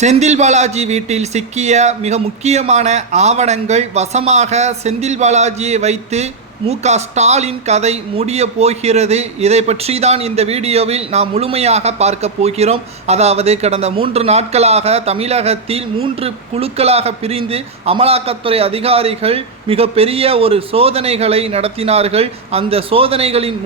செந்தில் பாலாஜி வீட்டில் சிக்கிய மிக முக்கியமான ஆவணங்கள் வசமாக செந்தில் பாலாஜியை வைத்து மு.க.ஸ்டாலின் கதை முடிய போகிறது. இதை பற்றி தான் இந்த வீடியோவில் நாம் முழுமையாக பார்க்க போகிறோம். அதாவது கடந்த 3 நாட்களாக தமிழகத்தில் 3 குழுக்களாக பிரிந்து அமலாக்கத்துறை அதிகாரிகள் மிகப்பெரிய ஒரு சோதனைகளை நடத்தினார்கள். அந்த சோதனைகளின்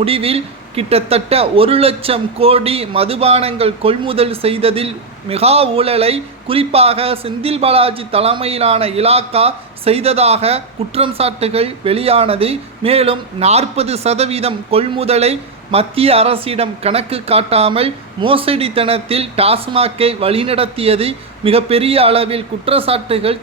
முடிவில் கிட்டத்தட்ட 1 லட்சம் கோடி மதுபானங்கள் கொள்முதல் செய்ததில் மெகா ஊழலை குறிப்பாக செந்தில் பாலாஜி தலைமையிலான இலாக்கா செய்ததாக குற்றம் சாட்டுகள் வெளியானது. மேலும் 40% கொள்முதலை மத்திய அரசிடம் கணக்கு காட்டாமல் மோசடித்தனத்தில் டாஸ்மாகை வழிநடத்தியது மிகப்பெரிய அளவில் குற்றச்சாட்டுகள்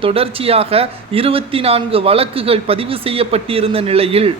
தொடர்ச்சியாக 24 வழக்குகள் பதிவு செய்யப்பட்டிருந்த நிலையில்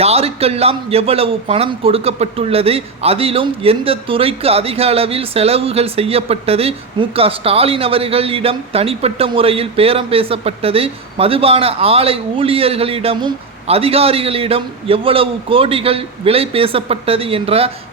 யாருக்கெல்லாம் எவ்வளவு பணம் கொடுக்கப்பட்டுள்ளது, அதிலும் எந்த துறைக்கு அதிக அளவில் செலவுகள் செய்யப்பட்டது, மு.க.ஸ்டாலின் அவர்களிடம் தனிப்பட்ட முறையில் பேரம் பேசப்பட்டது, மதுபான ஆலை ஊழியர்களிடமும் அதிகாரிகளிடம் எவ்வளவு கோடிகள் விலை பேசப்பட்டது என்ற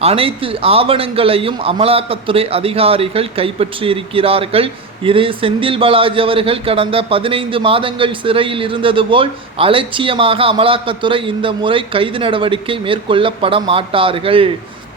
அனைத்து ஆவணங்களையும் அமலாக்கத்துறை அதிகாரிகள் கைப்பற்றியிருக்கிறார்கள். இது செந்தில் பாலாஜி அவர்கள் கடந்த 15 மாதங்கள் சிறையில் இருந்தது போல் அலட்சியமாக அமலாக்கத்துறை இந்த முறை கைது நடவடிக்கை மேற்கொள்ளப்பட மாட்டார்கள்.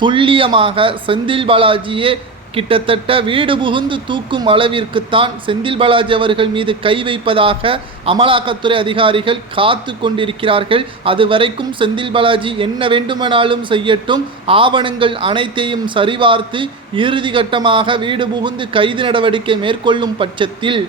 துல்லியமாக செந்தில் பாலாஜியே கிட்டத்தட்ட வீடு புகுந்து தூக்கும் அளவிற்குத்தான் செந்தில் பாலாஜி அவர்கள் மீது கை வைப்பதாக அமலாக்கத்துறை அதிகாரிகள் காத்து கொண்டிருக்கிறார்கள். அதுவரைக்கும் செந்தில் பாலாஜி என்ன வேண்டுமானாலும் செய்யட்டும், ஆவணங்கள் அனைத்தையும் சரிபார்த்து இறுதி கட்டமாக வீடு புகுந்து கைது நடவடிக்கை மேற்கொள்ளும் பட்சத்தில்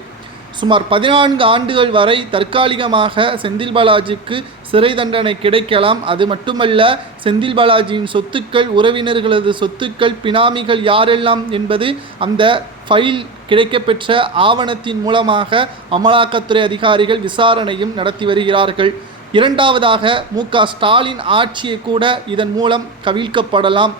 சுமார் 14 ஆண்டுகள் வரை தற்காலிகமாக செந்தில் பாலாஜிக்கு சிறை தண்டனை கிடைக்கலாம். அது மட்டுமல்ல, செந்தில் பாலாஜியின் சொத்துக்கள், உறவினர்களது சொத்துக்கள், பினாமிகள் யாரெல்லாம் என்பது அந்த ஃபைல் கிடைக்கப்பெற்ற ஆவணத்தின் மூலமாக அமலாக்கத்துறை அதிகாரிகள் விசாரணையும் நடத்தி வருகிறார்கள். இரண்டாவதாக மு.க.ஸ்டாலின் ஆட்சியை கூட இதன் மூலம் கவிழ்க்கப்படலாம்.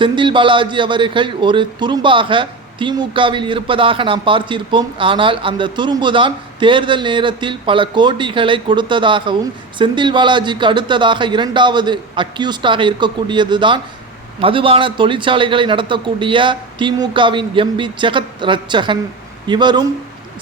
செந்தில் பாலாஜி அவர்கள் ஒரு துரும்பாக திமுகவில் இருப்பதாக நாம் பார்த்திருப்போம். ஆனால் அந்த துரும்புதான் தேர்தல் நேரத்தில் பல கோடிகளை கொடுத்ததாகவும், செந்தில் பாலாஜிக்கு அடுத்ததாக 2வது அக்யூஸ்டாக இருக்கக்கூடியது தான் மதுபான தொழிற்சாலைகளை நடத்தக்கூடிய திமுகவின் எம்பி ஜெகத் ரட்சகன். இவரும்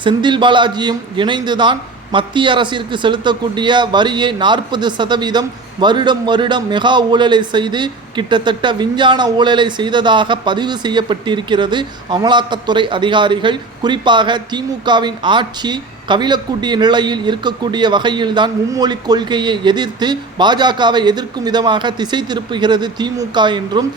செந்தில் பாலாஜியும் இணைந்துதான் மத்திய அரசிற்கு செலுத்தக்கூடிய வரியை 40% வருடம் மெகா ஊழலை செய்து கிட்டத்தட்ட விஞ்ஞான ஊழலை செய்ததாக பதிவு செய்யப்பட்டிருக்கிறது. அமலாக்கத்துறை அதிகாரிகள் குறிப்பாக திமுகவின் ஆட்சி கவிழக்கூடிய நிலையில் இருக்கக்கூடிய வகையில்தான் மும்மொழி கொள்கையை எதிர்த்து பாஜகவை எதிர்க்கும் விதமாக திசை திருப்புகிறது திமுக என்றும்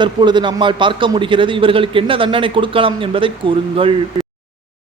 தற்பொழுது நம்மால் பார்க்க முடிகிறது. இவர்களுக்கு என்ன தண்டனை கொடுக்கலாம் என்பதை கூறுங்கள்.